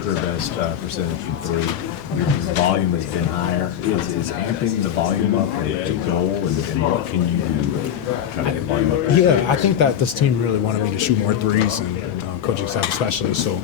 career best percentage from three. Your volume has been higher. Is amping the volume up a goal, and what can you do to try to get volume up? Yeah, I think that this team really wanted me to shoot more threes, and coaching staff especially. So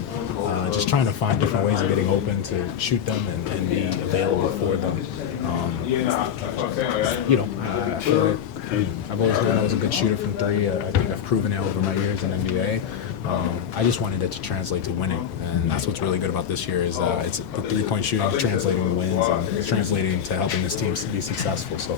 just trying to find different ways of getting open to shoot them and be available for them. I feel like I've always known I was a good shooter from three. I think I've proven it over my years in NBA. I just wanted it to translate to winning, and that's what's really good about this year is it's the three-point shooting translating to wins and it's translating to helping this team be successful. So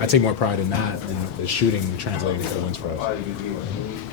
I take more pride in that and the shooting translating to wins for us.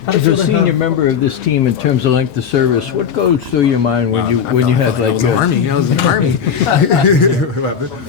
As a senior member of this team in terms of length of service, what goes through your mind when you had like I was in the army.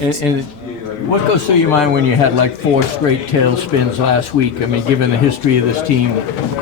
and what goes through your mind when you had like 4 straight tailspins last week? I mean, given the history of this team,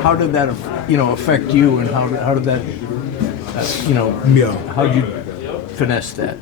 how did that affect you, and how did that how did you finesse that?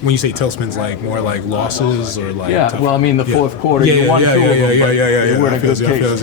When you say tailspins, like more like losses or like well, I mean the fourth quarter, you won 2 of them, but you were in a good case.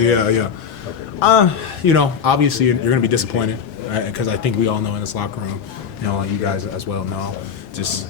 Obviously you're going to be disappointed because I think we all know in this locker room, you guys as well know, just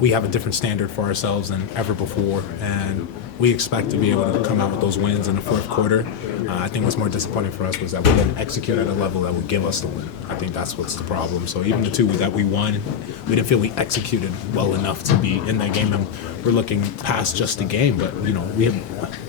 we have a different standard for ourselves than ever before, and we expect to be able to come out with those wins in the fourth quarter. I think what's more disappointing for us was that we didn't execute at a level that would give us the win. I think that's what's the problem. So even the 2 that we won, we didn't feel we executed well enough to be in that game, and we're looking past just the game, but we're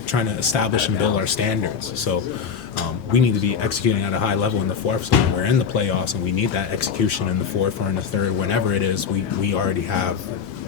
trying to establish and build our standards. So we need to be executing at a high level in the fourth. So when we're in the playoffs and we need that execution in the fourth or in the third, whenever it is, we already have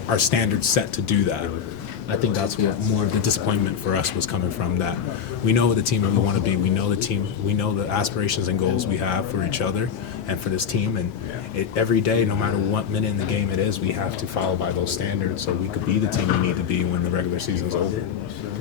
our standards set to do that. I think that's what more of the disappointment for us was coming from, that we know the team that we want to be, we know the team, we know the aspirations and goals we have for each other and for this team, and every day, no matter what minute in the game it is, we have to follow by those standards so we could be the team we need to be when the regular season's over.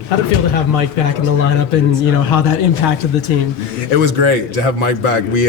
How did it feel to have Mike back in the lineup, and how that impacted the team? It was great to have Mike back. We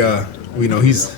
know he's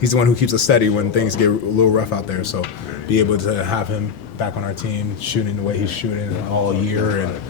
the one who keeps us steady when things get a little rough out there, so be able to have him back on our team, shooting the way he's shooting all year, and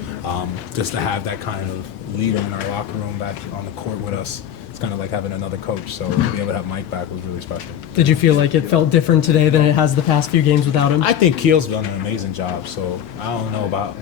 just to have that kind of leader in our locker room back on the court with us, it's kind of like having another coach. So to be able to have Mike back was really special. Did you feel like it felt different today than it has the past few games without him? I think Keel's done an amazing job, so I don't know about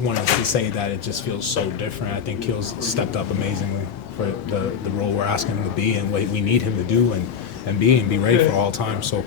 wanting to say that it just feels so different. I think Keel's stepped up amazingly for the role we're asking him to be and what we need him to do and be ready for all time. So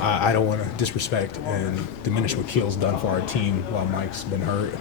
I don't want to disrespect and diminish what Keel's done for our team while Mike's been hurt,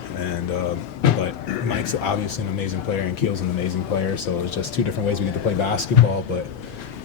but Mike's obviously an amazing player and Keel's an amazing player, so it's just 2 different ways we get to play basketball. But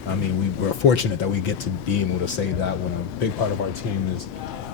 I mean, we're fortunate that we get to be able to say that when a big part of our team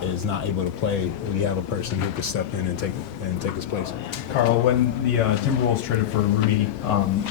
is not able to play, we have a person who could step in and take his place. Karl, when the Timberwolves traded for Rudy,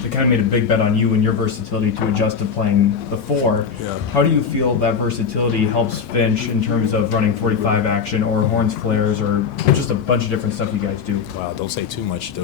they kind of made a big bet on you and your versatility to adjust to playing the 4. Yeah. How do you feel that versatility helps Finch in terms of running 45 action or horns flares or just a bunch of different stuff you guys do? Wow, don't say too much.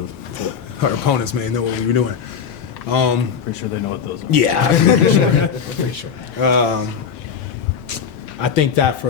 Our opponents may know what we were doing. Pretty sure they know what those are. Yeah, pretty sure. I think that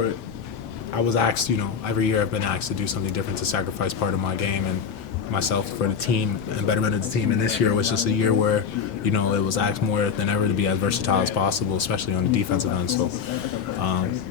I was asked, every year I've been asked to do something different, to sacrifice part of my game and myself for the team and betterment of the team. And this year was just a year where, it was asked more than ever to be as versatile as possible, especially on the defensive end. So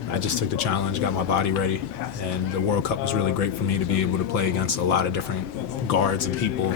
I just took the challenge, got my body ready, and the World Cup was really great for me to be able to play against a lot of different guards and people.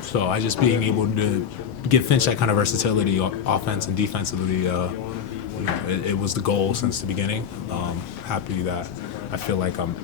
So I just being able to give Finch that kind of versatility, offense and defensively, it was the goal since the beginning. Happy that I feel like I'm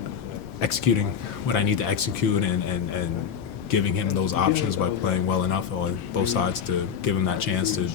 executing what I need to execute and giving him those options by playing well enough on both sides to give him that chance to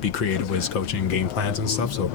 be creative with his coaching game plans and stuff. So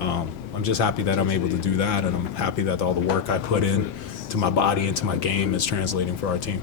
I'm just happy that I'm able to do that, and I'm happy that all the work I put in to my body and to my game is translating for our team.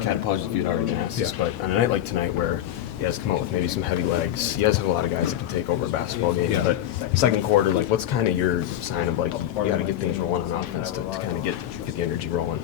Kat, apologies if you'd already been asked this, but on a night like tonight where you guys come out with maybe some heavy legs, you guys have a lot of guys that can take over a basketball game, but second quarter, what's kind of your sign of you got to get things rolling on offense to kind of get the energy rolling?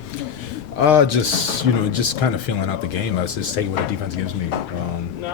Just kind of feeling out the game. I was just taking what the defense gives me.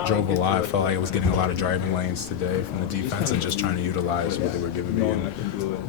Drove a lot. Felt like I was getting a lot of driving lanes today from the defense and just trying to utilize what they were giving me.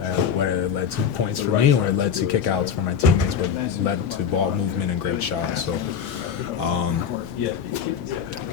And whether it led to points for me or it led to kickouts for my teammates, but it led to ball movement and great shots. So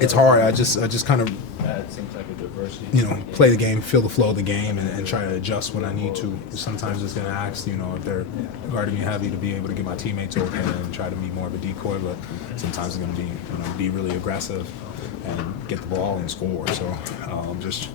It's hard. I just kind of play the game, feel the flow of the game, and try to adjust when I need to. Sometimes it's going to ask, if they're guarding me heavy, to be able to get my teammates open and try to be more of a decoy. But sometimes it's going to be, be really aggressive and get the ball and score. So just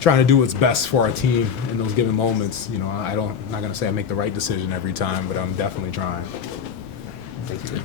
trying to do what's best for our team in those given moments. I'm not going to say I make the right decision every time, but I'm definitely trying.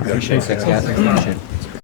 Appreciate it.